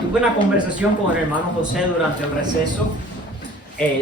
Tuve una conversación con el hermano José durante el receso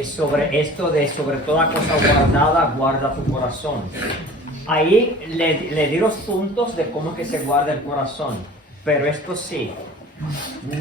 sobre esto de sobre toda cosa guardada, guarda tu corazón. Ahí le di los puntos de cómo es que se guarda el corazón, pero esto sí,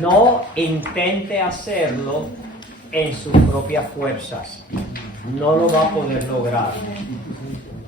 no intente hacerlo en sus propias fuerzas, no lo va a poder lograr,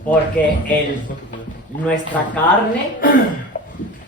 porque nuestra carne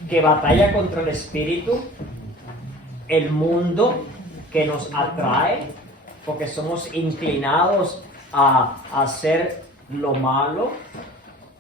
que batalla contra el espíritu, el mundo que nos atrae, porque somos inclinados a hacer lo malo,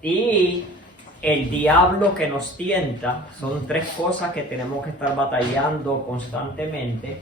y el diablo que nos tienta. Son tres cosas que tenemos que estar batallando constantemente.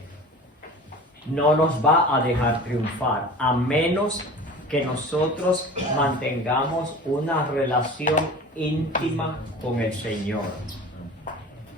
No nos va a dejar triunfar, a menos que nosotros mantengamos una relación íntima con el Señor.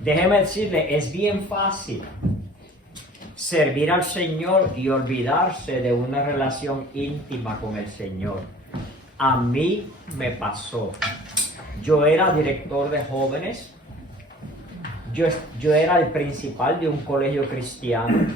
Déjeme decirle, es bien fácil servir al Señor y olvidarse de una relación íntima con el Señor. A mí me pasó. Yo era director de jóvenes. Yo era el principal de un colegio cristiano.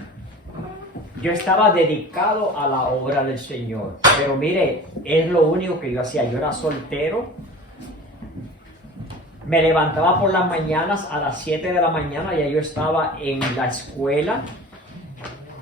Yo estaba dedicado a la obra del Señor. Pero mire, es lo único que yo hacía. Yo era soltero. Me levantaba por las mañanas a las 7 de la mañana, ya yo estaba en la escuela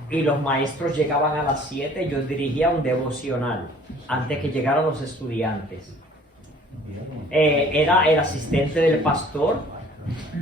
y los maestros llegaban a las 7, yo dirigía un devocional antes que llegaran los estudiantes. Era el asistente del pastor.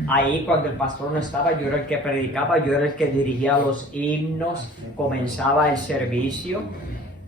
Ahí cuando el pastor no estaba, yo era el que predicaba, yo era el que dirigía los himnos, comenzaba el servicio.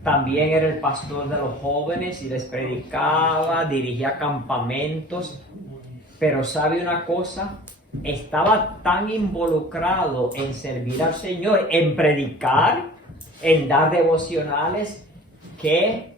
También era el pastor de los jóvenes y les predicaba, dirigía campamentos. Pero ¿sabe una cosa? Estaba tan involucrado en servir al Señor, en predicar, en dar devocionales, que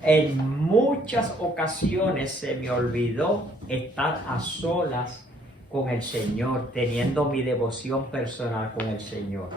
en muchas ocasiones se me olvidó estar a solas con el Señor, teniendo mi devoción personal con el Señor.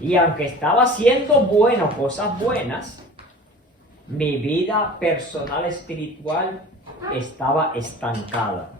Y aunque estaba haciendo cosas buenas, mi vida personal espiritual estaba estancada.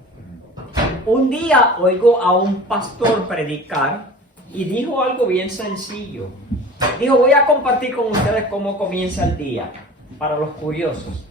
Un día oigo a un pastor predicar y dijo algo bien sencillo. Dijo, voy a compartir con ustedes cómo comienza el día, para los curiosos.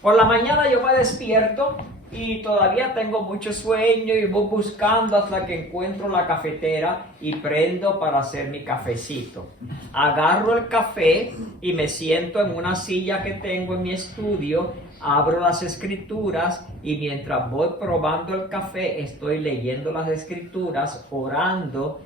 Por la mañana yo me despierto y todavía tengo mucho sueño y voy buscando hasta que encuentro la cafetera y prendo para hacer mi cafecito. Agarro el café y me siento en una silla que tengo en mi estudio, abro las escrituras y mientras voy probando el café estoy leyendo las escrituras, orando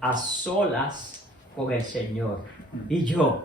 a solas con el Señor. Y yo,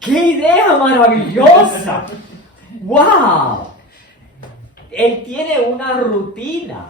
¡qué idea maravillosa! ¡Wow! Él tiene una rutina.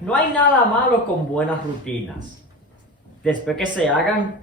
No hay nada malo con buenas rutinas, después que se hagan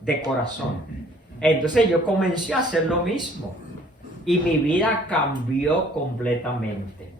de corazón. Entonces yo comencé a hacer lo mismo y mi vida cambió completamente.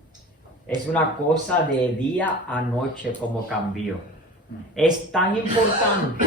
Es una cosa de día a noche como cambió. Es tan importante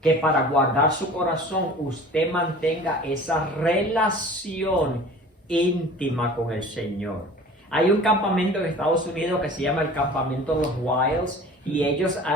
que para guardar su corazón usted mantenga esa relación íntima con el Señor. Hay un campamento en Estados Unidos que se llama el campamento de los Wilds y a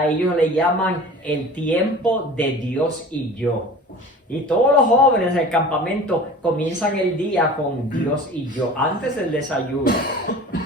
ellos le llaman el tiempo de Dios y yo. Y todos los jóvenes del campamento comienzan el día con Dios y yo, antes del desayuno.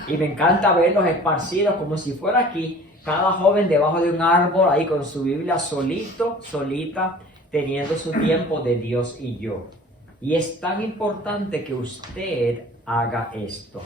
Y me encanta verlos esparcidos como si fuera aquí, cada joven debajo de un árbol, ahí con su Biblia solita, teniendo su tiempo de Dios y yo. Y es tan importante que usted haga esto.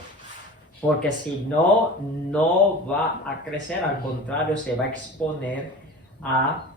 Porque si no, no va a crecer, al contrario, se va a exponer a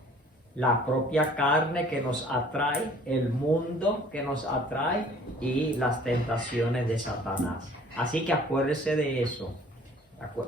la propia carne que nos atrae, el mundo que nos atrae y las tentaciones de Satanás. Así que acuérdese de eso,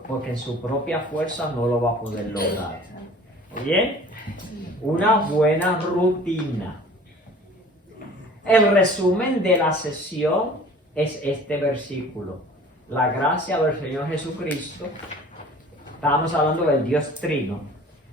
porque en su propia fuerza no lo va a poder lograr. ¿Bien? Una buena rutina. El resumen de la sesión es este versículo. La gracia del Señor Jesucristo, estábamos hablando del Dios Trino.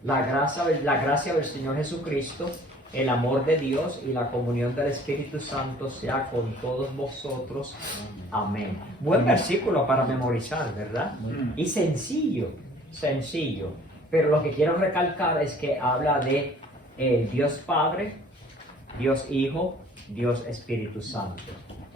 La gracia del Señor Jesucristo, el amor de Dios y la comunión del Espíritu Santo sea con todos vosotros. Amén. Buen versículo para memorizar, ¿verdad? Y sencillo. sencillo, pero lo que quiero recalcar es que habla de Dios Padre, Dios Hijo, Dios Espíritu Santo.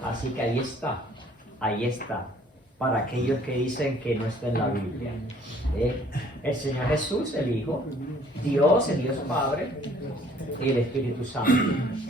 Así que ahí está, para aquellos que dicen que no está en la Biblia. El Señor Jesús, el Hijo, Dios, el Dios Padre y el Espíritu Santo.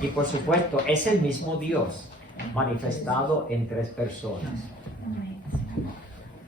Y por supuesto, es el mismo Dios manifestado en 3 personas.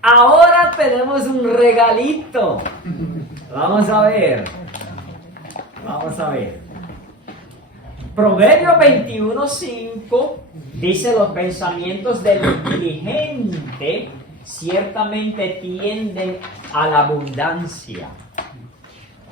Ahora tenemos un regalito. Vamos a ver. Proverbio 21:5 dice: los pensamientos del diligente ciertamente tienden a la abundancia,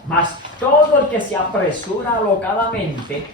mas todo el que se apresura alocadamente,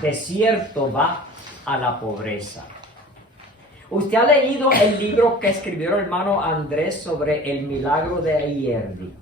de cierto va a la pobreza. ¿Usted ha leído el libro que escribió el hermano Andrés sobre el milagro de Hierdi?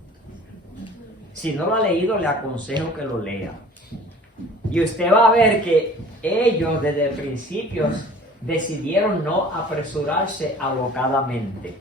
Si no lo ha leído, le aconsejo que lo lea. Y usted va a ver que ellos desde principios decidieron no apresurarse alocadamente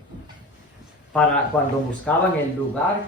para cuando buscaban el lugar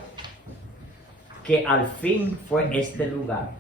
que al fin fue este lugar.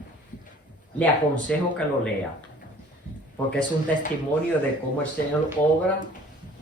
Le aconsejo que lo lea, porque es un testimonio de cómo el Señor obra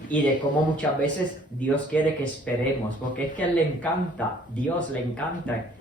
y de cómo muchas veces Dios quiere que esperemos, porque es que a Él le encanta, Dios le encanta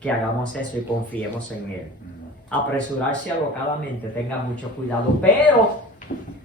que hagamos eso y confiemos en Él. Apresurarse alocadamente, tenga mucho cuidado, pero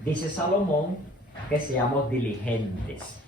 dice Salomón que seamos diligentes.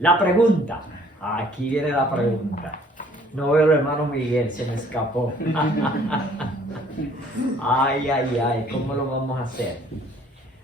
La pregunta, aquí viene la pregunta. No veo al hermano Miguel, se me escapó. Ay, ¿cómo lo vamos a hacer?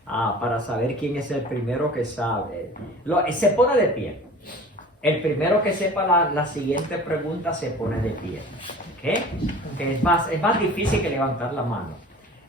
Para saber quién es el primero que sabe. Se pone de pie. El primero que sepa la siguiente pregunta se pone de pie. ¿Okay? Que es más difícil que levantar la mano.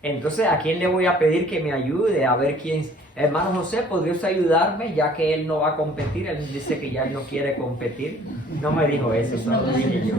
Entonces, ¿a quién le voy a pedir que me ayude? A ver quién... Hermano José, ¿podría usted ayudarme? Ya que él no va a competir. Él dice que ya no quiere competir. No me dijo eso, solo lo dije yo.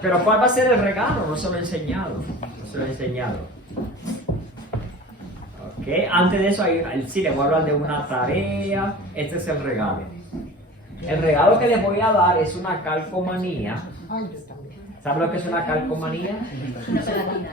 Pero ¿cuál va a ser el regalo? No se lo he enseñado. Okay. Antes de eso, sí, les voy a hablar de una tarea. Este es el regalo. El regalo que les voy a dar es una calcomanía. ¿Saben lo que es una calcomanía? Una pegatina.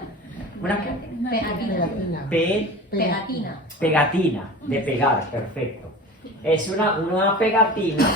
¿Una qué? Pegatina. Pegatina, de pegar, perfecto. Es una pegatina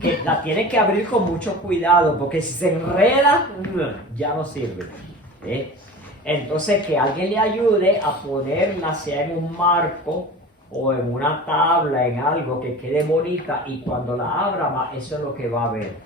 que la tiene que abrir con mucho cuidado, porque si se enreda, ya no sirve. Entonces, que alguien le ayude a ponerla, sea en un marco o en una tabla, en algo que quede bonita, y cuando la abra, eso es lo que va a ver.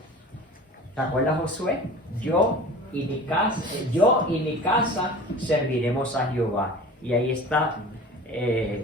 ¿Te acuerdas, Josué? Yo y mi casa serviremos a Jehová. Y ahí está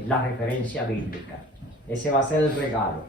la referencia bíblica. Ese va a ser el regalo.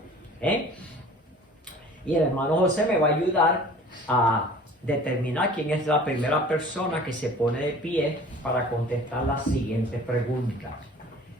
Y el hermano José me va a ayudar a determinar quién es la primera persona que se pone de pie para contestar la siguiente pregunta.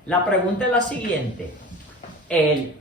La pregunta es la siguiente.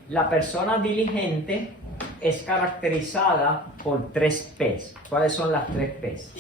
La persona diligente es caracterizada por 3 P's. ¿Cuáles son las 3 P's?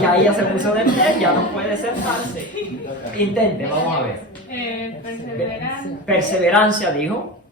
Ya ella se puso de pie, ya no puede sentarse. Intente, vamos a ver. Perseverancia, dijo.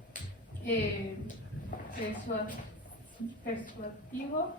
Persuasivo.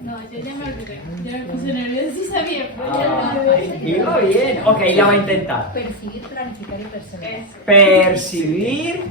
No, yo ya me olvidé. Ya me puse nerviosa, sí sabía, pero ya me olvidé. Iba bien. Ok, ya va a intentar. Percibir, planificar y perseverar. Percibir,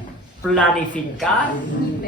planificar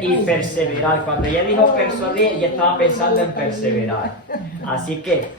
y perseverar. Cuando ella dijo persuadir, ella estaba pensando en perseverar. Así que,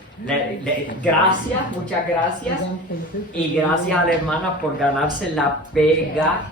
gracias, muchas gracias. Y gracias a la hermana por ganarse la pegatina.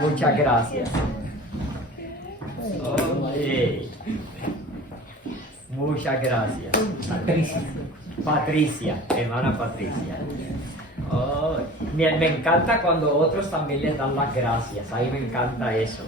Muchas gracias. Okay. Muchas gracias. Patricia, hermana Patricia. Me encanta cuando otros también les dan las gracias. A mí me encanta eso.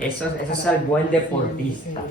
Eso es el buen deportista.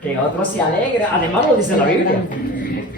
Que otros se alegran. Además lo dice la Biblia.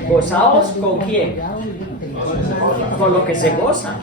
¿Gozaos con quién? Con lo que se gozan.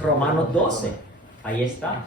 Romanos 12. Ahí está.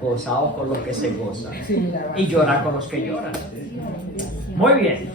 Gozaos con los que se gozan. Y llorar con los que lloran. Muy bien.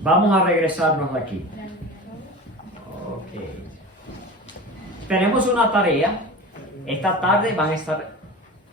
Vamos a regresarnos de aquí. Ok. tenemos una tarea. Esta tarde van a estar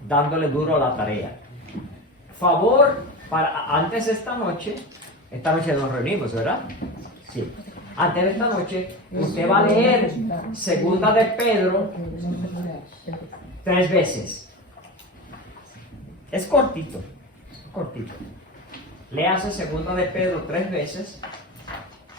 dándole duro a la tarea. Favor, antes de esta noche nos reunimos, ¿verdad? Sí. Antes de esta noche, usted va a leer Segunda de Pedro 3 veces. Es cortito, cortito. Léase Segunda de Pedro 3 veces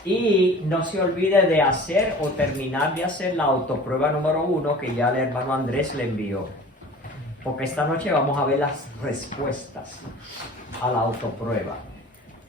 y no se olvide de hacer o terminar de hacer la autoprueba número 1 que ya el hermano Andrés le envió. Porque esta noche vamos a ver las respuestas a la autoprueba.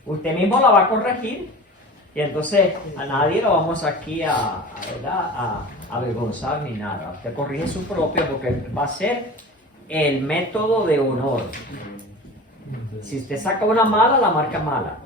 Usted mismo la va a corregir y entonces a nadie lo vamos aquí a avergonzar ni nada. Usted corrige su propia porque va a ser el método de honor. Si usted saca una mala, la marca mala.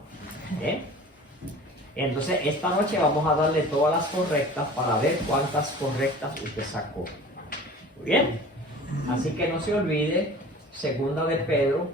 Entonces esta noche vamos a darle todas las correctas para ver cuántas correctas usted sacó. Muy bien. Así que no se olvide, Segunda de Pedro,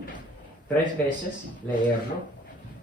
3 veces leerlo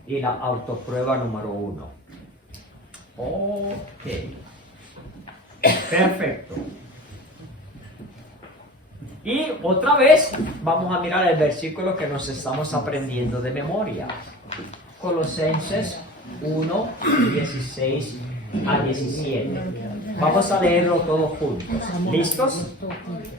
y la autoprueba número 1. Ok. Perfecto. Y otra vez vamos a mirar el versículo que nos estamos aprendiendo de memoria. Colosenses 1, 16 a 17. Vamos a leerlo todos juntos. ¿Listos?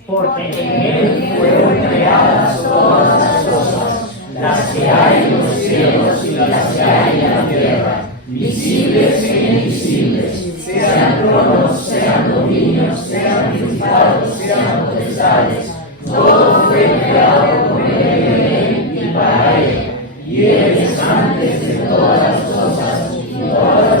Porque en Él fueron creadas todas las cosas, las que hay en los cielos y las que hay en la tierra, visibles e invisibles, sean tronos, sean dominios, sean principados, sean potestades. Todo fue creado por Él y para Él, y Él es antes de todas las cosas, y todas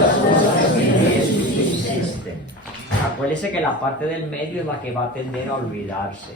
las cosas en Él subsisten. Acuérdese que la parte del medio es la que va a tender a olvidarse.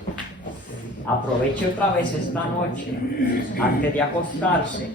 Aproveche otra vez esta noche, antes de acostarse,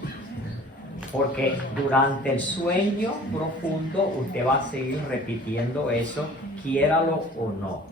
porque durante el sueño profundo usted va a seguir repitiendo eso, quiéralo o no.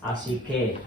Así que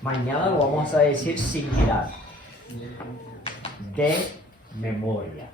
mañana lo vamos a decir sin mirar, de memoria.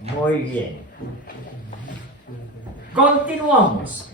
Muy bien. Continuamos.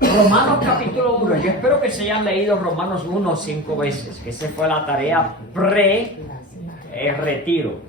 Romanos capítulo 1. Yo espero que se hayan leído Romanos 1 5 veces, que esa fue la tarea retiro.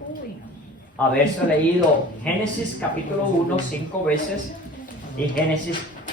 Haberse leído Génesis capítulo 1 5 veces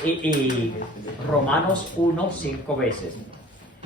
y Romanos 1 5 veces.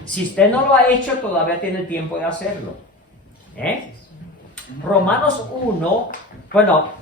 Si usted no lo ha hecho, todavía tiene tiempo de hacerlo. Romanos 1,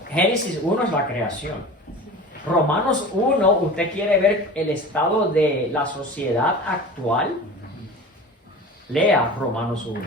Génesis 1 es la creación. Romanos 1, usted quiere ver el estado de la sociedad actual, lea Romanos 1.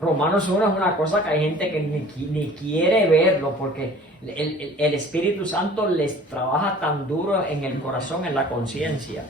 Romanos 1 es una cosa que hay gente que ni quiere verlo porque el Espíritu Santo les trabaja tan duro en el corazón, en la conciencia.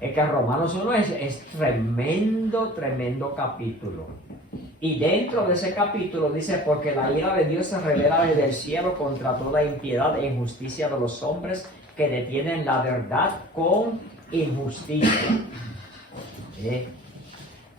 Es que Romanos 1 es tremendo capítulo. Y dentro de ese capítulo dice, porque la ira de Dios se revela desde el cielo contra toda impiedad e injusticia de los hombres que detienen la verdad con injusticia.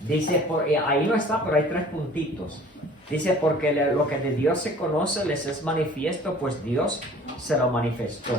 Dice, ahí no está, pero hay 3 puntitos. Dice, porque lo que de Dios se conoce les es manifiesto, pues Dios se lo manifestó.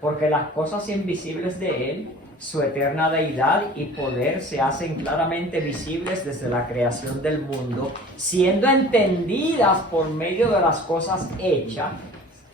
Porque las cosas invisibles de Él, su eterna deidad y poder se hacen claramente visibles desde la creación del mundo, siendo entendidas por medio de las cosas hechas,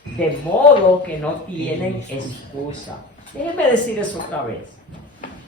de modo que no tienen excusa. Déjenme decir eso otra vez,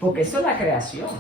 porque eso es la creación.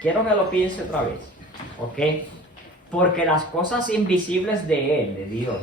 Quiero que lo piense otra vez, ¿ok? Porque las cosas invisibles de Él, de Dios,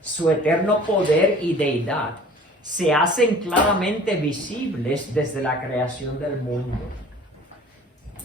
su eterno poder y deidad, se hacen claramente visibles desde la creación del mundo.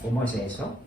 ¿Cómo es eso?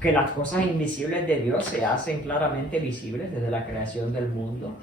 Que las cosas invisibles de Dios se hacen claramente visibles desde la creación del mundo,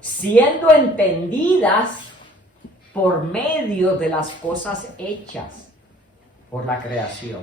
siendo entendidas por medio de las cosas hechas por la creación,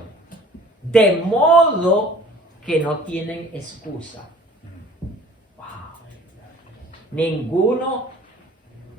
de modo que no tienen excusa. Wow. Ninguno,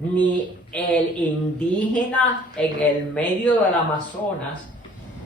ni el indígena en el medio del Amazonas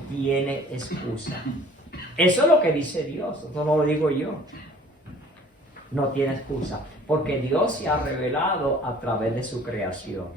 tiene excusa. Eso es lo que dice Dios, eso no lo digo yo. no tiene excusa, porque Dios se ha revelado a través de su creación,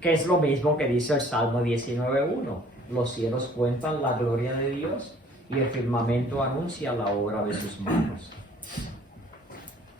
que es lo mismo que dice el Salmo 19:1. Los cielos cuentan la gloria de Dios y el firmamento anuncia la obra de sus manos.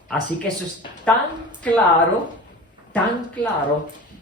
Así que eso es tan claro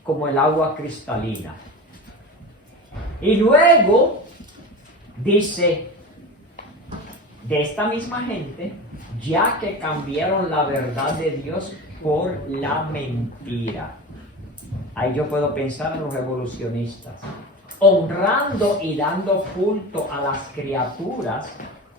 como el agua cristalina. Y luego dice, de esta misma gente, ya que cambiaron la verdad de Dios por la mentira. Ahí yo puedo pensar en los evolucionistas, honrando y dando culto a las criaturas,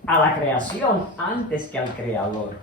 a la creación, antes que al Creador.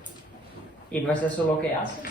¿Y no es eso lo que hacen?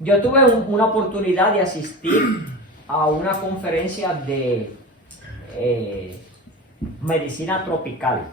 Yo tuve una oportunidad de asistir a una conferencia de medicina tropical.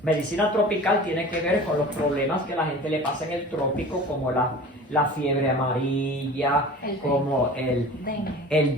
Medicina tropical tiene que ver con los problemas que la gente le pasa en el trópico, como la fiebre amarilla, como el dengue, el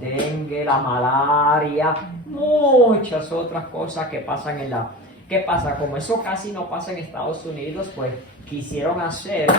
dengue, la malaria, muchas otras cosas que pasan en la... ¿Qué pasa? Como eso casi no pasa en Estados Unidos, pues quisieron hacer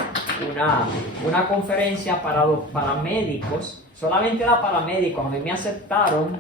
una conferencia para los paramédicos. Solamente era paramédicos. A mí me aceptaron.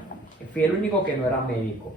Fui el único que no era médico.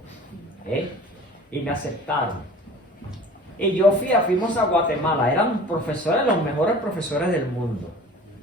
Y me aceptaron. Y fuimos a Guatemala. Eran profesores, los mejores profesores del mundo.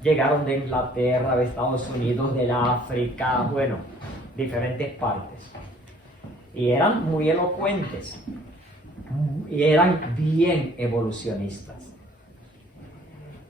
Llegaron de Inglaterra, de Estados Unidos, del África, bueno, diferentes partes. Y eran muy elocuentes. Y eran bien evolucionistas.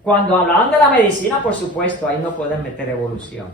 Cuando hablaban de la medicina, por supuesto, ahí no pueden meter evolución.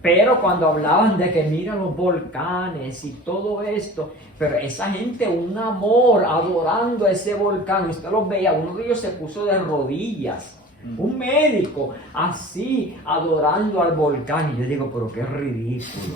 Pero cuando hablaban de que mira los volcanes y todo esto, pero esa gente, un amor, adorando ese volcán, usted los veía, uno de ellos se puso de rodillas, un médico, así, adorando al volcán. Y yo digo, pero qué ridículo.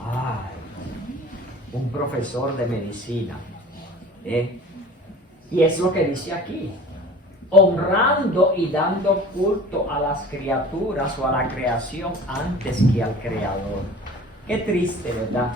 Ay, un profesor de medicina. Y es lo que dice aquí, honrando y dando culto a las criaturas o a la creación antes que al Creador. Qué triste, ¿verdad?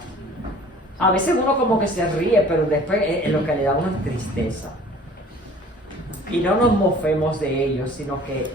A veces uno como que se ríe, pero después es lo que le da una tristeza. Y no nos mofemos de ellos, sino que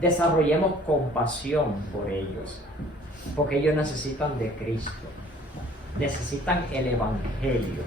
desarrollemos compasión por ellos, porque ellos necesitan de Cristo, necesitan el Evangelio.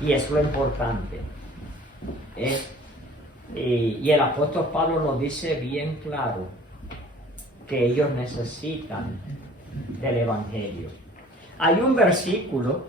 Y es lo importante. Y el apóstol Pablo nos dice bien claro que ellos necesitan del Evangelio. Hay un versículo,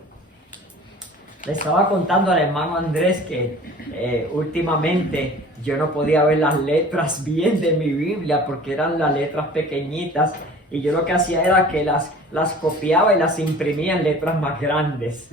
le estaba contando al hermano Andrés que últimamente yo no podía ver las letras bien de mi Biblia porque eran las letras pequeñitas. Y yo lo que hacía era que las copiaba y las imprimía en letras más grandes.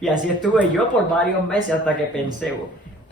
Y así estuve yo por varios meses hasta que pensé,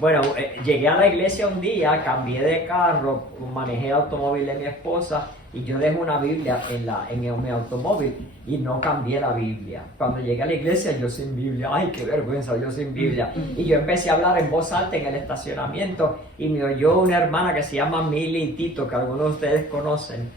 bueno, llegué a la iglesia un día, cambié de carro, manejé el automóvil de mi esposa y yo dejé una Biblia en mi automóvil y no cambié la Biblia. Cuando llegué a la iglesia, yo sin Biblia, ay, qué vergüenza, yo sin Biblia. Y yo empecé a hablar en voz alta en el estacionamiento y me oyó una hermana que se llama Mili Tito, que algunos de ustedes conocen.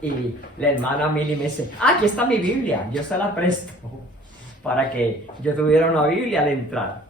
Y la hermana Mili me dice, aquí está mi Biblia, yo se la presto para que yo tuviera una Biblia al entrar.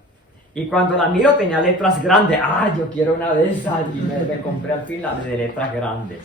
Y cuando la miro tenía letras grandes, yo quiero una de esas, y me compré al fin la de letras grandes.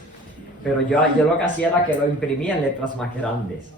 Pero yo lo que hacía era que lo imprimía en letras más grandes,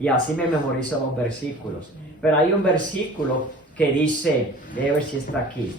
y así me memorizo los versículos. Pero hay un versículo que dice, déjame ver si está aquí,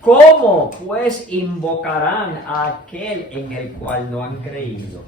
¿cómo pues invocarán a aquel en el cual no han creído?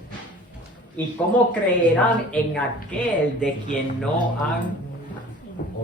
¿Y cómo creerán en aquel de quien no han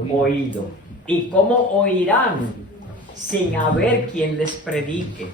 oído? ¿Y cómo oirán sin haber quien les predique?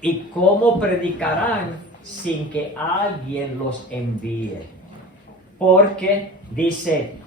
¿Y cómo predicarán sin que alguien los envíe? Porque dice,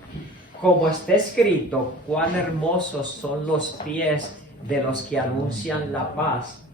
como está escrito, cuán hermosos son los pies de los que anuncian la paz,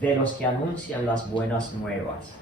de los que anuncian las buenas nuevas.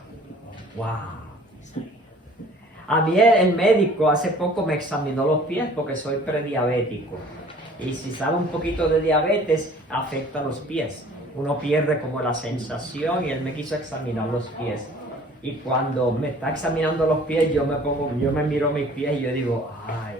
¡Wow! A mí el médico hace poco me examinó los pies porque soy prediabético. Y si sabe un poquito de diabetes, afecta los pies. Uno pierde como la sensación y él me quiso examinar los pies. Y cuando me está examinando los pies, yo me miro mis pies y yo digo, ay,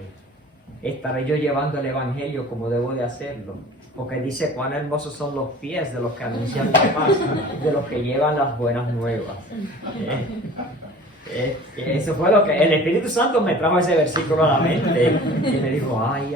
¿estaré yo llevando el Evangelio como debo de hacerlo? porque dice cuán hermosos son los pies de los que anuncian la paz, de los que llevan las buenas nuevas. Eso fue lo que el Espíritu Santo me trajo ese versículo a la mente y me dijo, ay,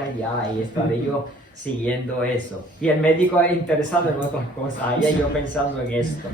estaré yo siguiendo eso. Y el médico es interesado en otras cosas, ahí yo pensando en esto.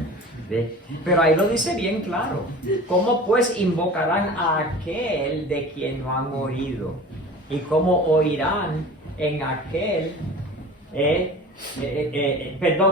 Pero ahí lo dice bien claro. ¿Cómo pues invocarán a aquel de quien no han oído? ¿Y cómo oirán en aquel?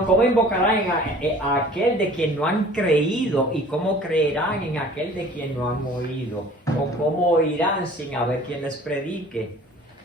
¿Cómo invocarán a aquel de quien no han creído? ¿Y cómo creerán en aquel de quien no han oído? ¿O cómo oirán sin haber quien les predique?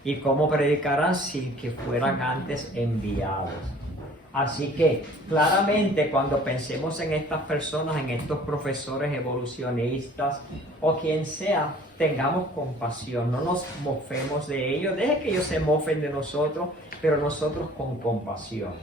¿Y cómo predicarán sin que fueran antes enviados? Así que claramente cuando pensemos en estas personas, en estos profesores evolucionistas o quien sea, tengamos compasión, no nos mofemos de ellos, deje que ellos se mofen de nosotros, pero nosotros con compasión.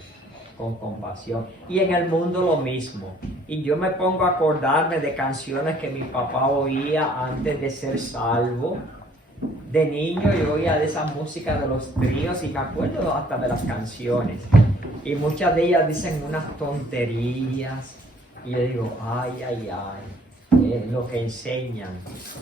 Y en el mundo lo mismo. Y yo me pongo a acordarme de canciones que mi papá oía antes de ser salvo. De niño yo oía de esa música de los tríos y me acuerdo hasta de las canciones. Y muchas de ellas dicen unas tonterías. Y yo digo, lo que enseñan.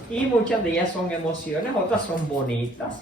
Y muchas de ellas son emociones, otras son bonitas.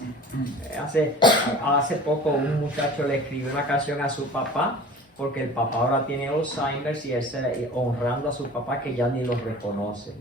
Hace poco un muchacho le escribió una canción a su papá, porque el papá ahora tiene Alzheimer y él honrando a su papá que ya ni lo reconoce.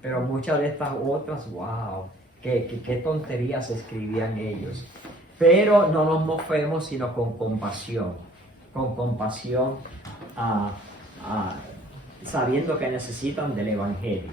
Pero muchas de estas otras, wow, qué tonterías escribían ellos. Pero no nos mofemos, sino con compasión. Sabiendo que necesitan del Evangelio.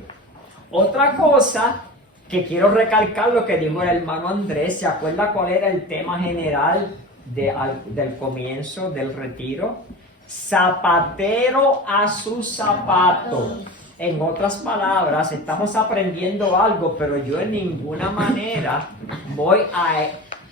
Otra cosa que quiero recalcar lo que dijo el hermano Andrés, ¿se acuerda cuál era el tema general del comienzo del retiro? Zapatero a sus zapatos. En otras palabras, estamos aprendiendo algo, pero yo en ninguna manera voy a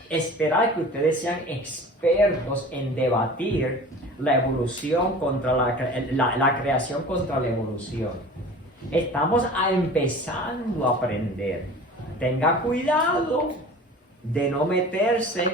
esperar que ustedes sean expertos en debatir la evolución contra la creación contra la evolución. Estamos empezando a aprender. Tenga cuidado de no meterse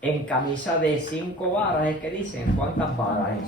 en camisa de 5 varas, ¿es que dicen? ¿Cuántas varas?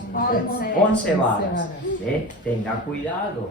11 varas. Tenga cuidado.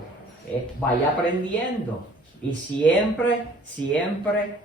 Vaya aprendiendo. Y siempre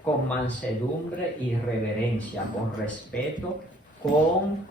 con mansedumbre y reverencia, con respeto, con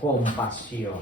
compasión.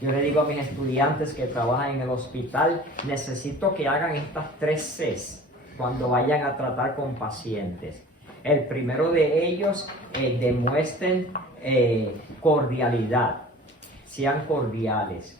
Yo le digo a mis estudiantes que trabajan en el hospital, necesito que hagan estas 3 Cs cuando vayan a tratar con pacientes. El primero de ellos, demuestren cordialidad, sean cordiales.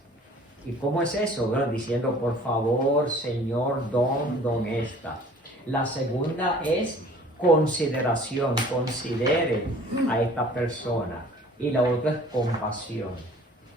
¿Y cómo es eso? Bueno, diciendo, por favor, señor, don esta. La segunda es consideración, considere a esta persona. Y la otra es compasión.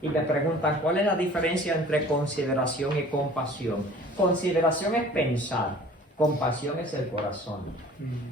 Y me preguntan, ¿cuál es la diferencia entre consideración y compasión? Consideración es pensar, compasión es el corazón.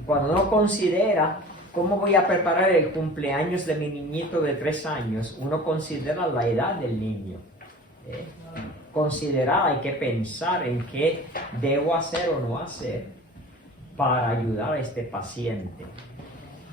Cuando uno considera, ¿cómo voy a preparar el cumpleaños de mi niñito de 3 años? Uno considera la edad del niño. Considerar, hay que pensar en qué debo hacer o no hacer para ayudar a este paciente.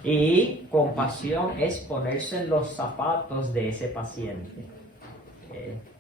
Y compasión es ponerse en los zapatos de ese paciente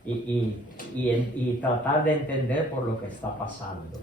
y tratar de entender por lo que está pasando.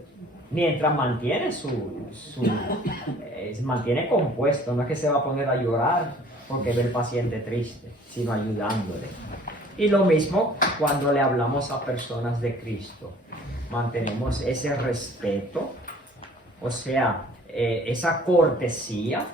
Mientras mantiene mantiene compuesto, no es que se va a poner a llorar porque ve el paciente triste, sino ayudándole. Y lo mismo cuando le hablamos a personas de Cristo. Mantenemos ese respeto, o sea, esa cortesía,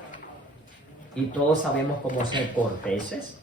y todos sabemos cómo ser corteses.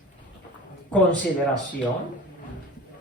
Consideración,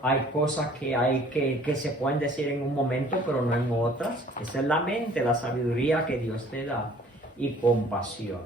hay cosas que se pueden decir en un momento, pero no en otras. Esa es la mente, la sabiduría que Dios te da. Y compasión.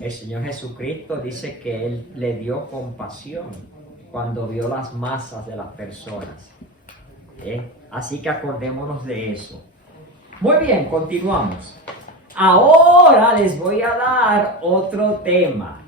El Señor Jesucristo dice que Él le dio compasión cuando vio las masas de las personas. Así que acordémonos de eso. Muy bien, continuamos. Ahora les voy a dar otro tema.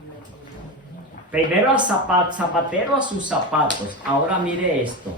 Primero al zapatero a sus zapatos. Ahora mire esto.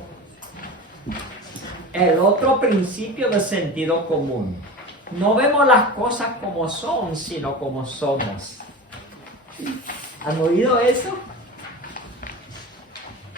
El otro principio de sentido común. No vemos las cosas como son, sino como somos. ¿Han oído eso?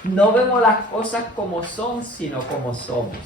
No vemos las cosas como son, sino como somos.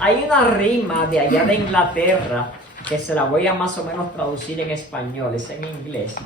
Hay una rima de allá de Inglaterra que se la voy a más o menos traducir en español, es en inglés,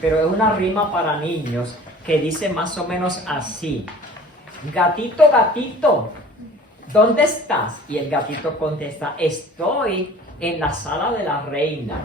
pero es una rima para niños que dice más o menos así: gatito, gatito, ¿dónde estás? Y el gatito contesta: estoy en la sala de la reina.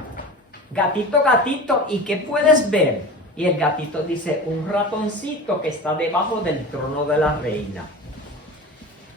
Gatito, gatito, ¿y qué puedes ver? Y el gatito dice: un ratoncito que está debajo del trono de la reina.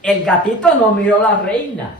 El gatito no miró a la reina.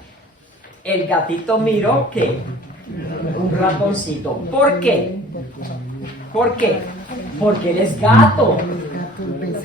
El gatito miró ¿qué? Un ratoncito. ¿Por qué? ¿Por qué? Porque él es gato.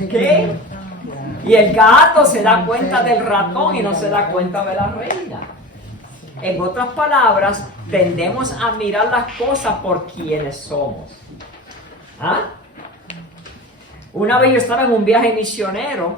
¿Qué? Y el gato se da cuenta del ratón y no se da cuenta de la reina. En otras palabras, tendemos a mirar las cosas por quienes somos. ¿Ah? Una vez yo estaba en un viaje misionero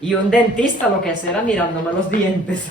y un dentista lo que hacía era mirándome los dientes.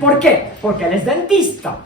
¿Por qué? Porque él es dentista.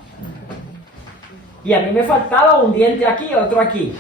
Y a mí me faltaba un diente aquí y otro aquí.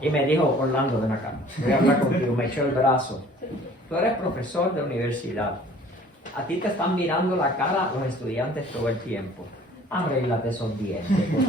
Y me dijo: Orlando, ven acá, voy a hablar contigo. Me echó el brazo. Tú eres profesor de universidad. A ti te están mirando la cara los estudiantes todo el tiempo. Arréglate esos dientes, por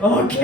favor. Ok.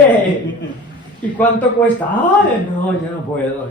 ¿Y cuánto cuesta? Ay, no, yo no puedo.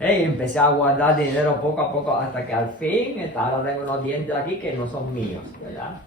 Hey, empecé a guardar dinero poco a poco hasta que al fin, ahora tengo unos dientes aquí que no son míos, ¿verdad?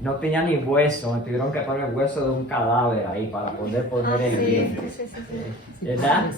No tenía ni hueso, me tuvieron que poner el hueso de un cadáver ahí para poder poner el diente. ¿Verdad?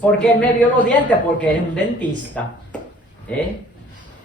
¿Por qué él me vio los dientes? Porque es un dentista.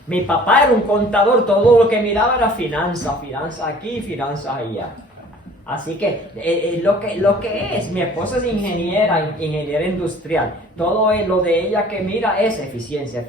Mi papá era un contador, todo lo que miraba era finanzas aquí, finanzas allá. Así que lo que es, mi esposa es ingeniera industrial. Todo lo de ella que mira es eficiencia.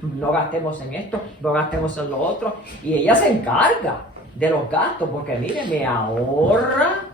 No gastemos en esto, no gastemos en lo otro. Y ella se encarga de los gastos, porque mire, me ahorra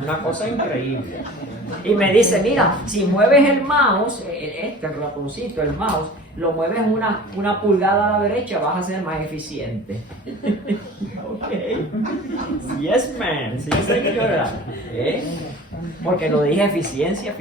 una cosa increíble. Y me dice: mira, si mueves el mouse, el ratoncito, el mouse, lo mueves una pulgada a la derecha, vas a ser más eficiente. Ok. Yes, man. Sí, señora. Porque lo dije eficiencia.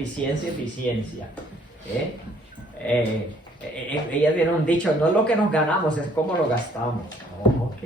Ella tiene un dicho: no es lo que nos ganamos, es cómo lo gastamos. Ok.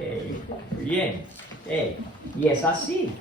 Bien. Y es así.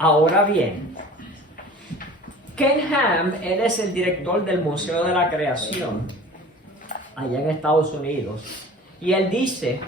Ahora bien, Ken Ham, él es el director del Museo de la Creación allá en Estados Unidos, y él dice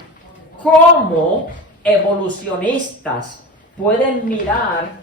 cómo evolucionistas pueden mirar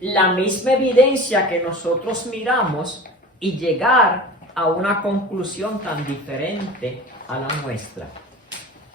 la misma evidencia que nosotros miramos y llegar a una conclusión tan diferente a la nuestra.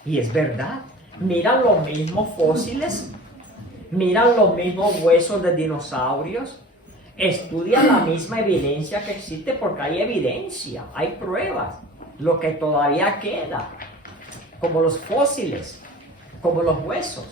Y es verdad, miran los mismos fósiles, miran los mismos huesos de dinosaurios, estudian la misma evidencia que existe, porque hay evidencia, hay pruebas, lo que todavía queda, como los fósiles, como los huesos.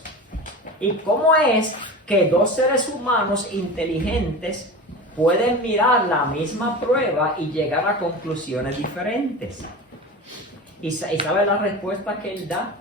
¿Y cómo es que dos seres humanos inteligentes pueden mirar la misma prueba y llegar a conclusiones diferentes? ¿Y sabe la respuesta que él da?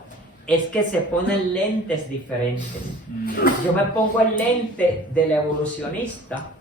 Es que se ponen lentes diferentes. Yo me pongo el lente del evolucionista,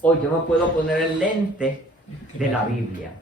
o yo me puedo poner el lente de la Biblia.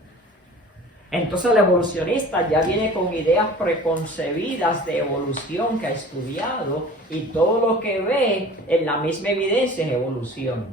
Entonces el evolucionista ya viene con ideas preconcebidas de evolución que ha estudiado, y todo lo que ve en la misma evidencia es evolución.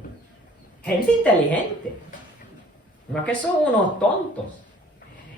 Gente inteligente, no es que son unos tontos.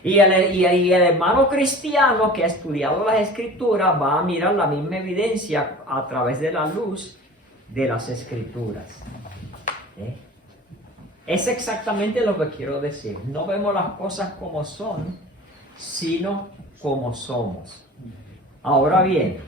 Y el hermano cristiano que ha estudiado las escrituras va a mirar la misma evidencia a través de la luz de las escrituras. Es exactamente lo que quiero decir. No vemos las cosas como son, sino como somos. Ahora bien,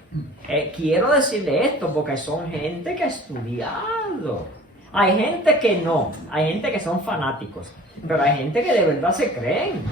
quiero decirle esto porque son gente que ha estudiado. Hay gente que no, hay gente que son fanáticos, pero hay gente que de verdad se creen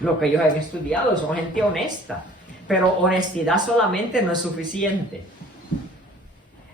lo que ellos han estudiado, son gente honesta. Pero honestidad solamente no es suficiente.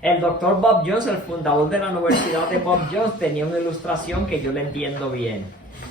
El doctor Bob Jones, el fundador de la Universidad de Bob Jones, tenía una ilustración que yo le entiendo bien.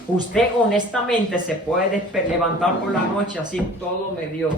Usted honestamente se puede levantar por la noche así todo medio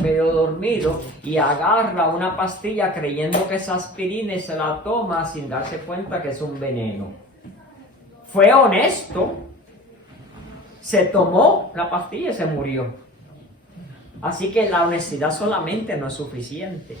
medio dormido y agarra una pastilla creyendo que es aspirina y se la toma sin darse cuenta que es un veneno. Fue honesto, se tomó la pastilla y se murió. Así que la honestidad solamente no es suficiente.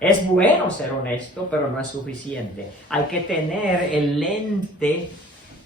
Es bueno ser honesto, pero no es suficiente. Hay que tener el lente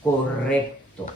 correcto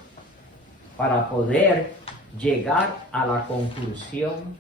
para poder llegar a la conclusión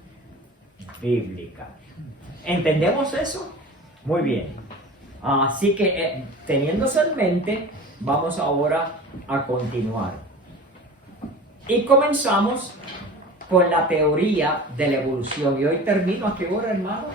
bíblica. ¿Entendemos eso? Muy bien. Así que teniendo eso en mente, vamos ahora a continuar. Y comenzamos con la teoría de la evolución. Y hoy termino, ¿a qué hora, hermano?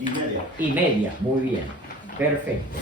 1:30. Muy bien. Perfecto.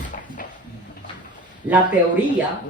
La teoría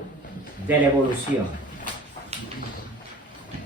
de la evolución.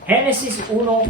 Génesis 1:1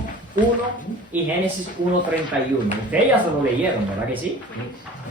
y Génesis 1:31. Ustedes ya se lo leyeron, ¿verdad que sí?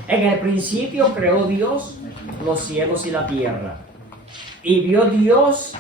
En el principio creó Dios los cielos y la tierra. Y vio Dios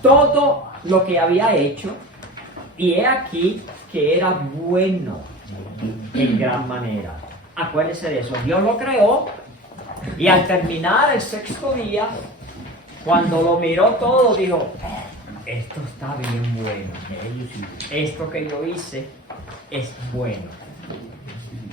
todo lo que había hecho. Y he aquí que era bueno en gran manera. Acuérdense de eso. Dios lo creó. Y al terminar el sexto día, cuando lo miró todo, dijo: esto está bien bueno. Esto que yo hice es bueno.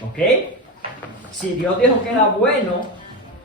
¿Ok? Si Dios dijo que era bueno,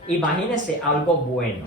imagínense algo bueno.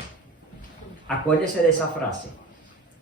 Acuérdese de esa frase.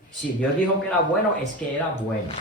Si Dios dijo que era bueno, es que era bueno.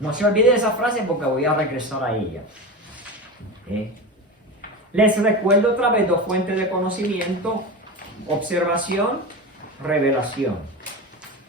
No se olvide de esa frase porque voy a regresar a ella. Les recuerdo otra vez 2 fuentes de conocimiento: observación, revelación.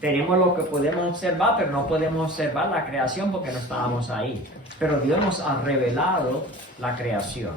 Tenemos lo que podemos observar, pero no podemos observar la creación porque no estábamos ahí. Pero Dios nos ha revelado la creación.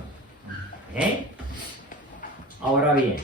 Ahora bien,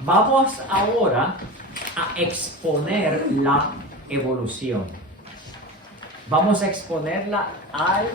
vamos ahora a exponer la evolución. Vamos a exponerla al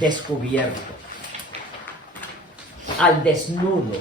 descubierto, al desnudo,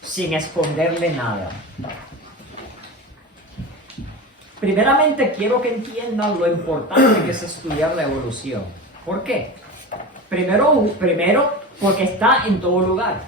sin esconderle nada. Primeramente quiero que entiendan lo importante que es estudiar la evolución. ¿Por qué? Primero porque está en todo lugar.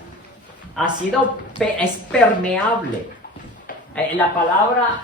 Es permeable. La palabra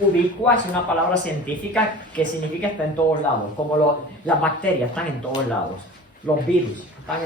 ubicua es una palabra científica que significa está en todos lados. Como las bacterias están en todos lados. Los virus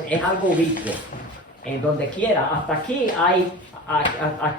es algo ubicuo. En donde quiera. Hasta aquí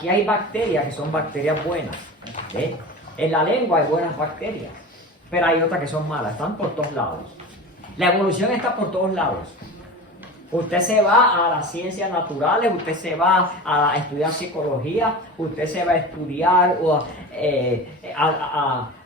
hay bacterias que son bacterias buenas. En la lengua hay buenas bacterias, pero hay otras que son malas, están por todos lados. La evolución está por todos lados. Usted se va a las ciencias naturales, usted se va a estudiar psicología, usted se va a estudiar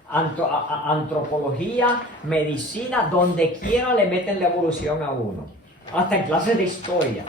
antropología, medicina, donde quiera le meten la evolución a uno. Hasta en clases de historia,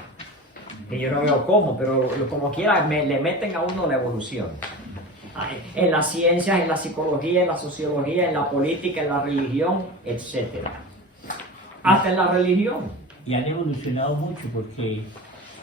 que yo no veo cómo, pero como quiera le meten a uno la evolución. En las ciencias, en la psicología, en la sociología, en la política, en la religión, etc. Hasta en la religión. Y han evolucionado mucho porque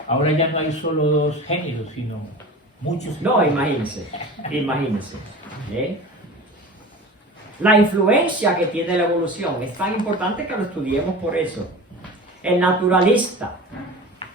ahora ya no hay solo 2 géneros, sino muchos. No, imagínense. La influencia que tiene la evolución es tan importante que lo estudiemos por eso. El naturalista,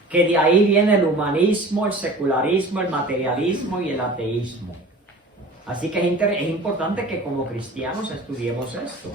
que de ahí viene el humanismo, el secularismo, el materialismo y el ateísmo. Así que es importante que como cristianos estudiemos esto.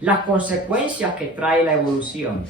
Las consecuencias que trae la evolución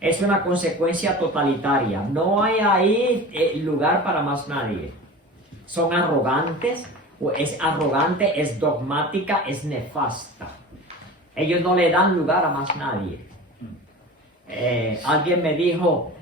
es una consecuencia totalitaria. No hay ahí lugar para más nadie. Son arrogantes, es arrogante, es dogmática, es nefasta. Ellos no le dan lugar a más nadie. Alguien me dijo,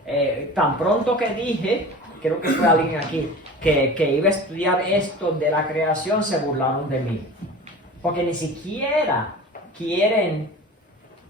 tan pronto que dije, creo que fue alguien aquí, que iba a estudiar esto de la creación, se burlaron de mí. Porque ni siquiera quieren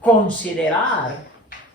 considerar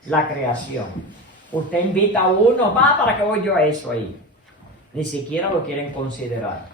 la creación. Usted invita a uno, ¿para qué voy yo a eso ahí? Ni siquiera lo quieren considerar.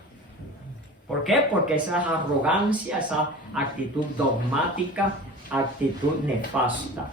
¿Por qué? Porque esa arrogancia, esa actitud dogmática, actitud nefasta.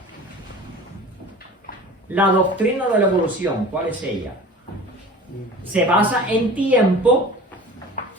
La doctrina de la evolución, ¿cuál es ella? Se basa en tiempo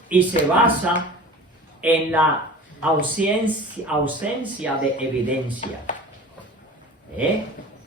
y se basa en la ausencia de evidencia.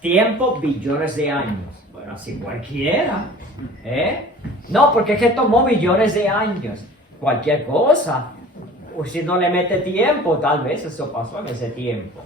Tiempo, billones de años. Bueno, así cualquiera. No, porque es que tomó millones de años. Cualquier cosa. O si no le mete tiempo, tal vez eso pasó en ese tiempo.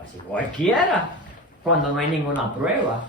Así cualquiera. Cuando no hay ninguna prueba.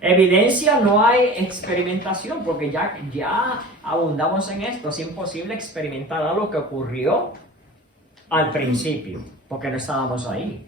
Evidencia, no hay experimentación, porque ya abundamos en esto. Es imposible experimentar algo que ocurrió al principio, porque no estábamos ahí.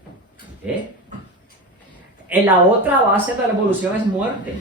En la otra base de la evolución es muerte.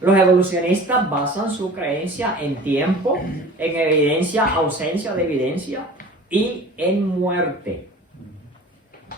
Los evolucionistas basan su creencia en tiempo, en evidencia, ausencia de evidencia y en muerte.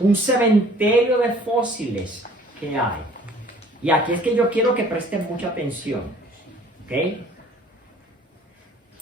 Un cementerio de fósiles que hay. Y aquí es que yo quiero que presten mucha atención. ¿Ok?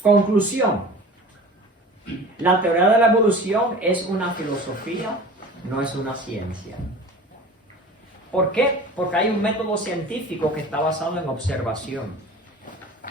Conclusión. La teoría de la evolución es una filosofía, no es una ciencia. ¿Por qué? Porque hay un método científico que está basado en observación.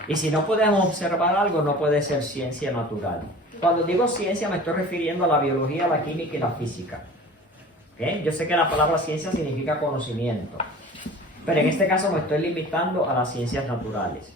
Y si no podemos observar algo, no puede ser ciencia natural. Cuando digo ciencia me estoy refiriendo a la biología, la química y la física. ¿Okay? Yo sé que la palabra ciencia significa conocimiento. Pero en este caso me estoy limitando a las ciencias naturales.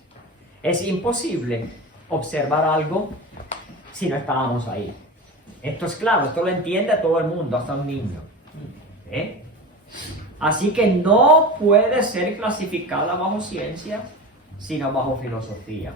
Es imposible observar algo si no estábamos ahí. Esto es claro, esto lo entiende todo el mundo, hasta un niño. Así que no puede ser clasificada bajo ciencia, sino bajo filosofía.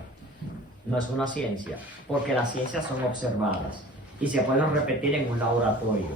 No es una ciencia, porque las ciencias son observadas y se pueden repetir en un laboratorio.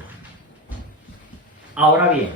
Ahora bien,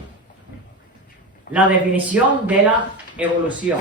la definición de la evolución.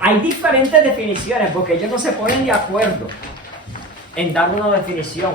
Hay diferentes definiciones porque ellos no se ponen de acuerdo en dar una definición.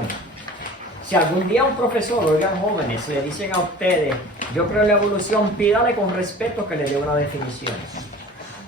Si algún día un profesor, oigan jóvenes, le dicen a ustedes, yo creo en la evolución, pídale con respeto que le dé una definición.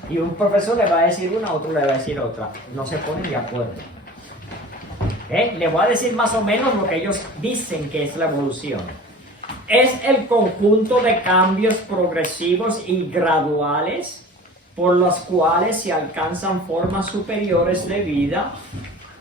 Y un profesor le va a decir una, otro le va a decir otra. No se ponen de acuerdo. Le voy a decir más o menos lo que ellos dicen que es la evolución. Es el conjunto de cambios progresivos y graduales por los cuales se alcanzan formas superiores de vida,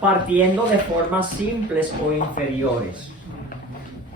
partiendo de formas simples o inferiores.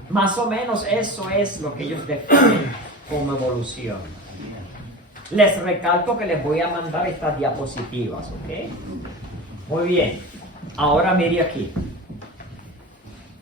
Más o menos eso es lo que ellos definen como evolución. Les recalco que les voy a mandar estas diapositivas, ¿ok? Muy bien. Ahora mire aquí.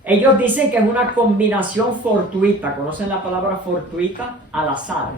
Ellos dicen que es una combinación fortuita. ¿Conocen la palabra fortuita? Al azar.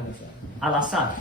Al azar.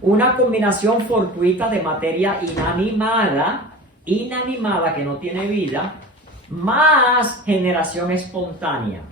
Una combinación fortuita de materia inanimada que no tiene vida, más generación espontánea.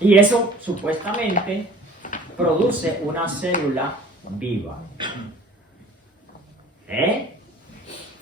Y eso supuestamente produce una célula viva.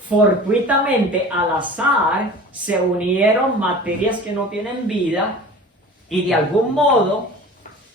Fortuitamente, al azar, se unieron materias que no tienen vida y de algún modo,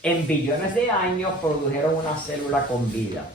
en billones de años, produjeron una célula con vida.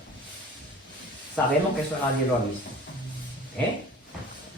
Sabemos que eso nadie lo ha visto.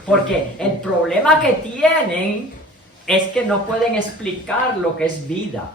Porque el problema que tienen es que no pueden explicar lo que es vida.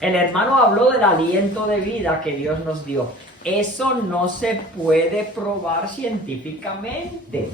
El hermano habló del aliento de vida que Dios nos dio. Eso no se puede probar científicamente.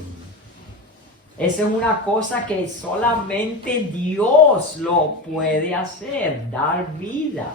Esa es una cosa que solamente Dios lo puede hacer, dar vida.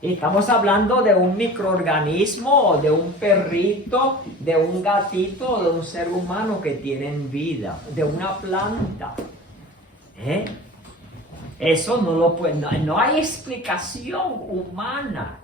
Estamos hablando de un microorganismo, de un perrito, de un gatito, de un ser humano que tienen vida, de una planta. Eso no lo puede, no hay explicación humana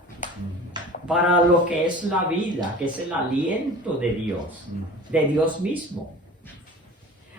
para lo que es la vida, que es el aliento de Dios mismo.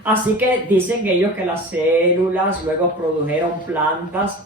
Así que dicen ellos que las células luego produjeron plantas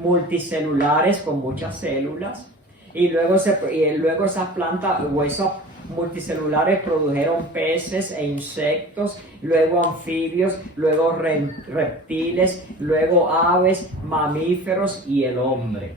multicelulares con muchas células y luego esas plantas o esos multicelulares produjeron peces e insectos, luego anfibios, luego reptiles, luego aves, mamíferos y el hombre.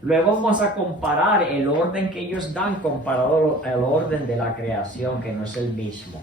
Luego vamos a comparar el orden que ellos dan comparado al orden de la creación, que no es el mismo.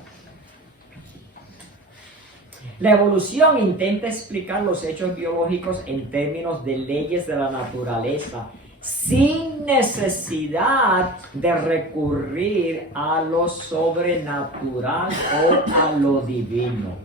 La evolución intenta explicar los hechos biológicos en términos de leyes de la naturaleza, sin necesidad de recurrir a lo sobrenatural o a lo divino.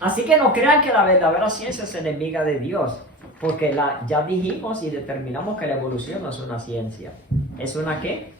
Así que no crean que la verdadera ciencia es enemiga de Dios, porque ya dijimos y determinamos que la evolución no es una ciencia. ¿Es una qué?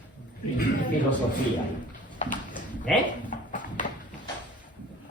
Filosofía.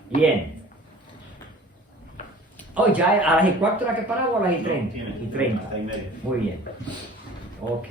Bien. Oh, ya a las y cuarto era que paraba o a las y 30. Y 30. Muy bien. Ok.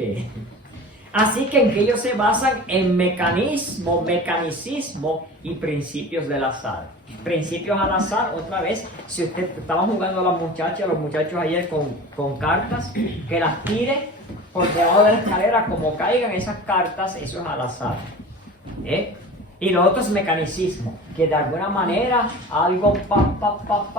Así que en que ellos se basan en mecanicismo y principios del azar. Principios al azar, otra vez, si usted estaba jugando a los muchachos ayer con cartas, que las tire por debajo de la escalera, como caigan esas cartas, eso es al azar. Y lo otro es mecanicismo, que de alguna manera algo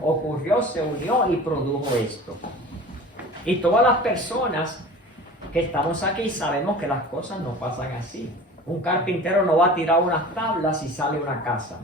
ocurrió, se unió y produjo esto. Y todas las personas que estamos aquí sabemos que las cosas no pasan así. Un carpintero no va a tirar unas tablas y sale una casa.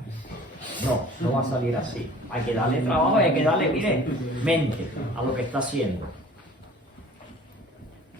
No va a salir así. Hay que darle trabajo y hay que darle, mente a lo que está haciendo.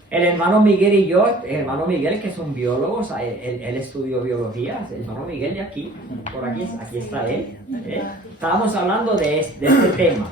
El hermano Miguel y yo, el hermano Miguel que es un biólogo, o sea, él estudió biología, el hermano Miguel de aquí, por aquí está él. Estábamos hablando de este tema.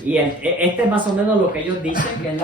Y este es más o menos lo que ellos dicen, que es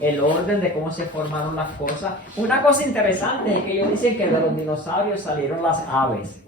el orden de cómo se formaron las cosas. Una cosa interesante es que ellos dicen que de los dinosaurios salieron las aves.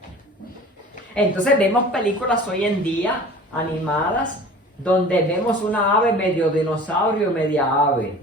Entonces vemos películas hoy en día animadas donde vemos una ave medio dinosaurio, media ave.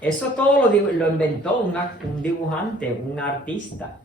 Eso todo lo inventó un dibujante, un artista.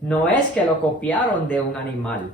No es que lo copiaron de un animal.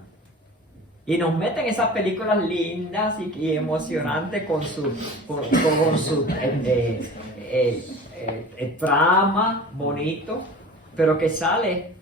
Y nos meten esas películas lindas y emocionantes con su trama bonito, pero que sale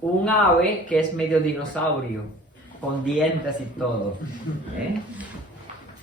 un ave que es medio dinosaurio, con dientes y todo.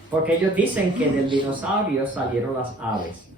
Porque ellos dicen que del dinosaurio salieron las aves.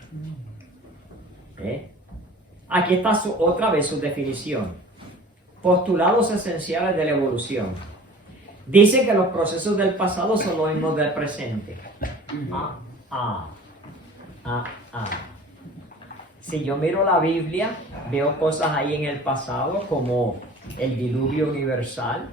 Aquí está otra vez su definición. Postulados esenciales de la evolución. Dice que los procesos del pasado son los mismos del presente. Si yo miro la Biblia, veo cosas ahí en el pasado como el diluvio universal,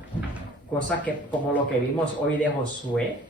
cosas como lo que vimos hoy de Josué,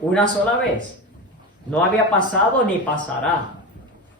una sola vez. No había pasado ni pasará,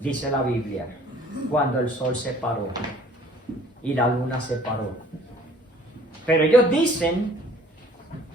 dice la Biblia, cuando el sol se paró y la luna se paró. Pero ellos dicen,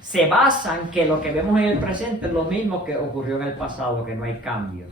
se basan que lo que vemos en el presente es lo mismo que ocurrió en el pasado, que no hay cambios.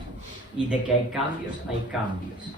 Y de que hay cambios, hay cambios.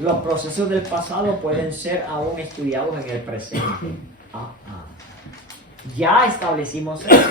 Los procesos del pasado pueden ser aún estudiados en el presente. Ya establecimos eso,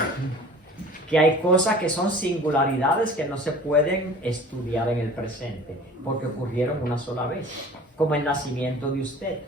que hay cosas que son singularidades que no se pueden estudiar en el presente, porque ocurrieron una sola vez, como el nacimiento de usted,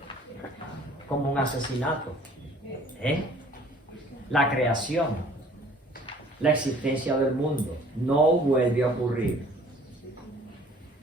como un asesinato. La creación, la existencia del mundo, no vuelve a ocurrir.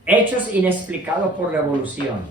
Hechos inexplicados por la evolución.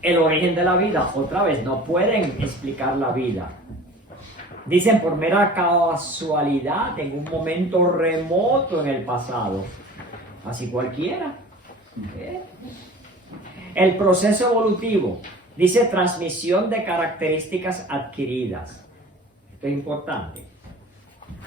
El origen de la vida, otra vez, no pueden explicar la vida. Dicen por mera casualidad en un momento remoto en el pasado. Así cualquiera. El proceso evolutivo. Dice transmisión de características adquiridas. Esto es importante.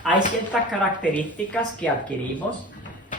Hay ciertas características que adquirimos.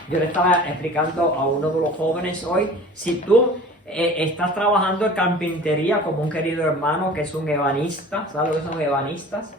Yo le estaba explicando a uno de los jóvenes hoy, si tú estás trabajando en carpintería como un querido hermano que es un ebanista, ¿sabes lo que son ebanistas?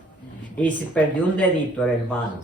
Y se perdió un dedito el hermano.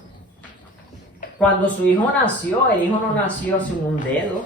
Cuando su hijo nació, el hijo no nació sin un dedo.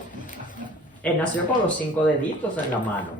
Él nació con los 5 deditos en la mano.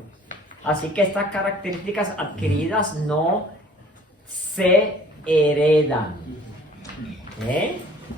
Así que estas características adquiridas no se heredan.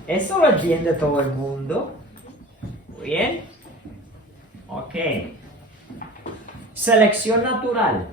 Eso lo entiende todo el mundo. Muy bien. Ok. Selección natural.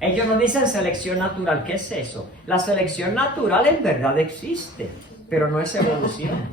Ellos nos dicen selección natural. ¿Qué es eso? La selección natural en verdad existe, pero no es evolución.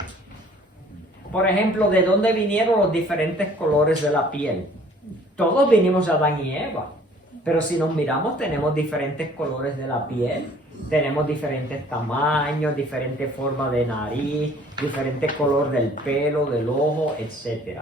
Por ejemplo, ¿de dónde vinieron los diferentes colores de la piel? Todos vinimos de Adán y Eva, pero si nos miramos tenemos diferentes colores de la piel, tenemos diferentes tamaños, diferentes formas de nariz, diferente color del pelo, del ojo, etc.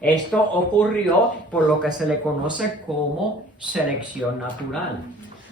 Esto ocurrió por lo que se le conoce como selección natural.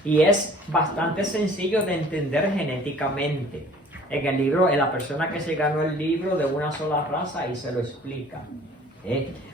Y es bastante sencillo de entender genéticamente. En el libro, en la persona que se ganó el libro de una sola raza, ahí se lo explica.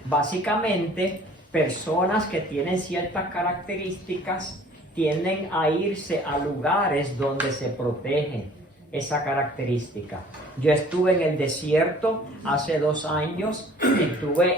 Básicamente, personas que tienen ciertas características tienden a irse a lugares donde se protegen esa característica. Yo estuve en el desierto hace 2 años, estuve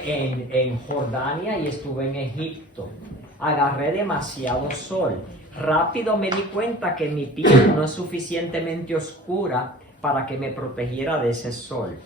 en Jordania y estuve en Egipto. Agarré demasiado sol. Rápido me di cuenta que mi piel no es suficientemente oscura para que me protegiera de ese sol.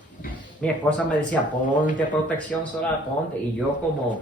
Mi esposa me decía, ponte protección solar, ponte. Y yo como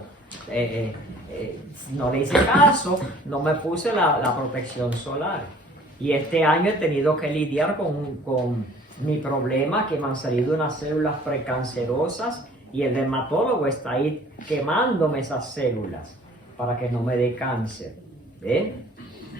no le hice caso, no me puse la protección solar. Y este año he tenido que lidiar con mi problema, que me han salido unas células precancerosas y el dermatólogo está ahí quemándome esas células para que no me dé cáncer.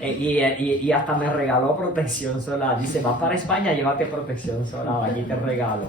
Y hasta me regaló protección solar. Dice, vas para España, llévate protección solar, allí te regalo.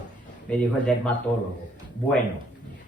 Me dijo el dermatólogo. Bueno,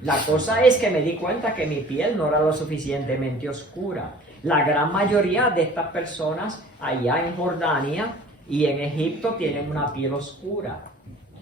la cosa es que me di cuenta que mi piel no era lo suficientemente oscura. La gran mayoría de estas personas allá en Jordania y en Egipto tienen una piel oscura,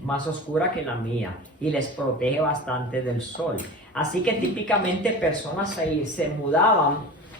más oscura que la mía, y les protege bastante del sol. Así que típicamente personas se mudaban,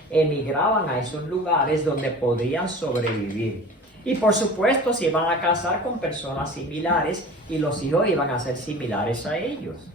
emigraban a esos lugares donde podrían sobrevivir. Y por supuesto se iban a casar con personas similares y los hijos iban a ser similares a ellos.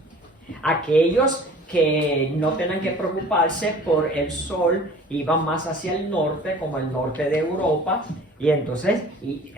Aquellos que no tenían que preocuparse por el sol iban más hacia el norte, como el norte de Europa, y entonces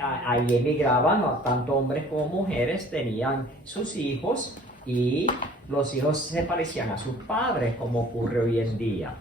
ahí emigraban, tanto hombres como mujeres tenían sus hijos y los hijos se parecían a sus padres, como ocurre hoy en día.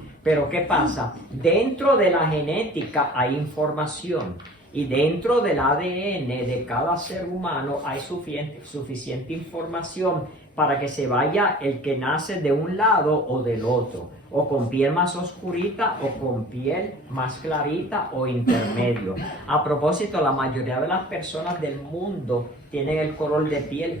Pero ¿qué pasa? Dentro de la genética hay información y dentro del ADN de cada ser humano hay suficiente información para que se vaya el que nace de un lado o del otro, o con piel más oscurita o con piel más clarita o intermedio. A propósito, la mayoría de las personas del mundo tienen el color de piel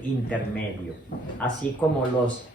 intermedio, así como los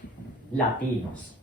latinos,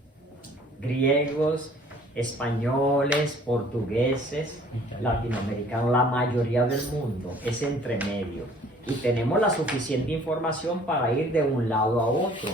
griegos, españoles, portugueses, latinoamericanos, la mayoría del mundo es entre medio. Y tenemos la suficiente información para ir de un lado a otro.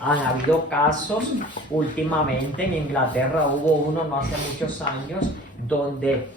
Han habido casos últimamente, en Inglaterra hubo uno no hace muchos años, donde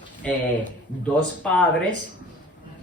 2 padres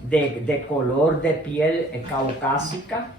de color de piel caucásica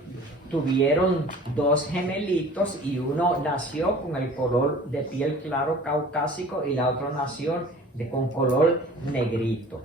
tuvieron 2 gemelitos y uno nació con el color de piel claro caucásico y la otra nació con color negrito.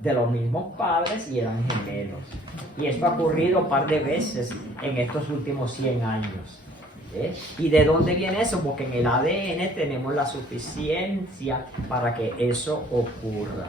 De los mismos padres y eran gemelos. Y esto ha ocurrido un par de veces en estos últimos 100 años. ¿Y de dónde viene eso? Porque en el ADN tenemos la suficiencia para que eso ocurra.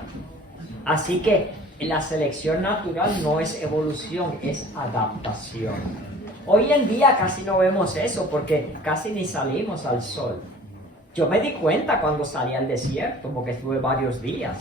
Así que la selección natural no es evolución, es adaptación. Hoy en día casi no vemos eso porque casi ni salimos al sol. Yo me di cuenta cuando salí al desierto porque estuve varios días.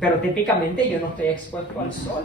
Pero típicamente yo no estoy expuesto al sol.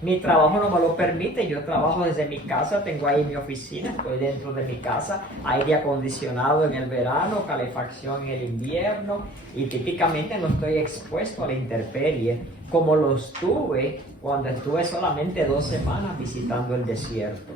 Mi trabajo no me lo permite. Yo trabajo desde mi casa, tengo ahí mi oficina, estoy dentro de mi casa, aire acondicionado en el verano, calefacción en el invierno y típicamente no estoy expuesto a la intemperie como lo estuve cuando estuve solamente 2 semanas visitando el desierto.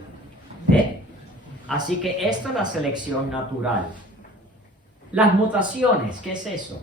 Así que esto es la selección natural. Las mutaciones, ¿qué es eso?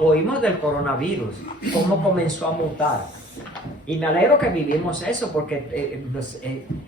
Oímos del coronavirus, cómo comenzó a mutar. Y me alegro que vivimos eso porque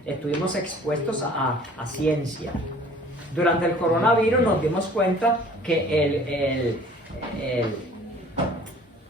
estuvimos expuestos a ciencia. Durante el coronavirus nos dimos cuenta que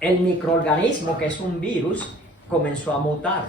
el microorganismo, que es un virus, comenzó a mutar.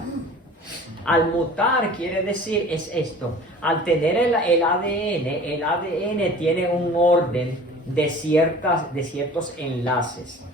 Al mutar quiere decir es esto, al tener el ADN tiene un orden de ciertos enlaces.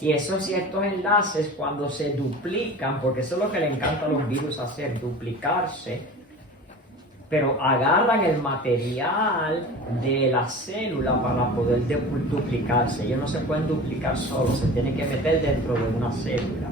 Y esos ciertos enlaces cuando se duplican, porque eso es lo que le encanta a los virus hacer, duplicarse, pero agarran el material de la célula para poder duplicarse. Ellos no se pueden duplicar solos, se tienen que meter dentro de una célula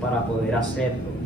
para poder hacerlo.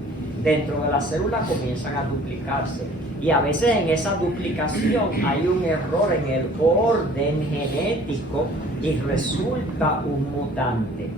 Dentro de la célula comienzan a duplicarse Y a veces en esa duplicación hay un error en el orden genético y resulta un mutante.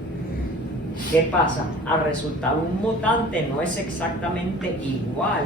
¿Qué pasa? Al resultar un mutante no es exactamente igual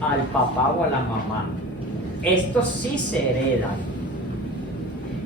al papá o a la mamá. Estos sí se heredan,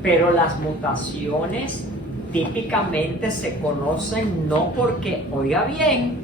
pero las mutaciones típicamente se conocen no porque, oiga bien,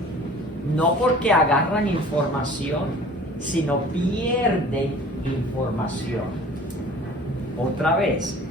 no porque agarran información, sino pierden información. Otra vez,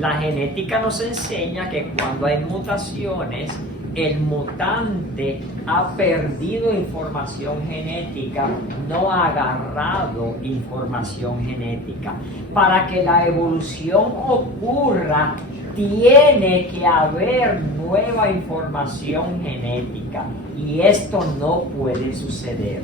la genética nos enseña que cuando hay mutaciones, el mutante ha perdido información genética, no ha agarrado información genética. Para que la evolución ocurra, tiene que haber nueva información genética y esto no puede suceder.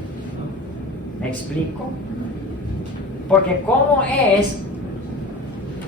¿Me explico? Porque ¿cómo es?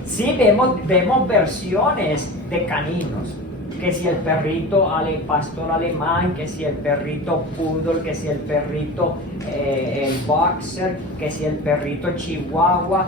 Sí vemos versiones de caninos, que si el perrito pastor alemán, que si el perrito poodle, que si el perrito el boxer, que si el perrito chihuahua,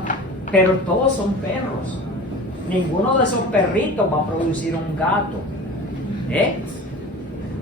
pero todos son perros. Ninguno de esos perritos va a producir un gato.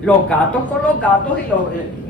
Los gatos con los gatos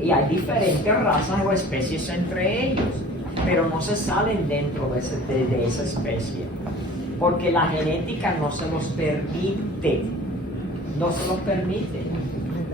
y hay diferentes razas o especies entre ellos, pero no se salen dentro de esa especie, porque la genética no se los permite. No se los permite.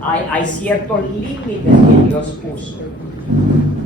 Hay ciertos límites que Dios puso.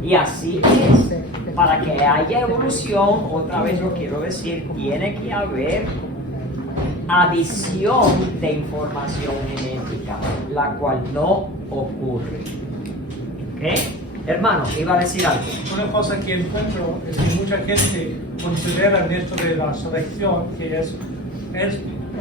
Y así es. Para que haya evolución, otra vez lo quiero decir, tiene que haber adición de información genética, la cual no ocurre. ¿Ok? Hermano, iba a decir algo. Una cosa que encuentro es que mucha gente considera esto de la selección que es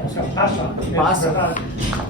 o sea, pasa. Es verdad.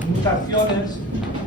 Mutaciones,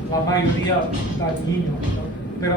la mayoría dan niños, ¿no?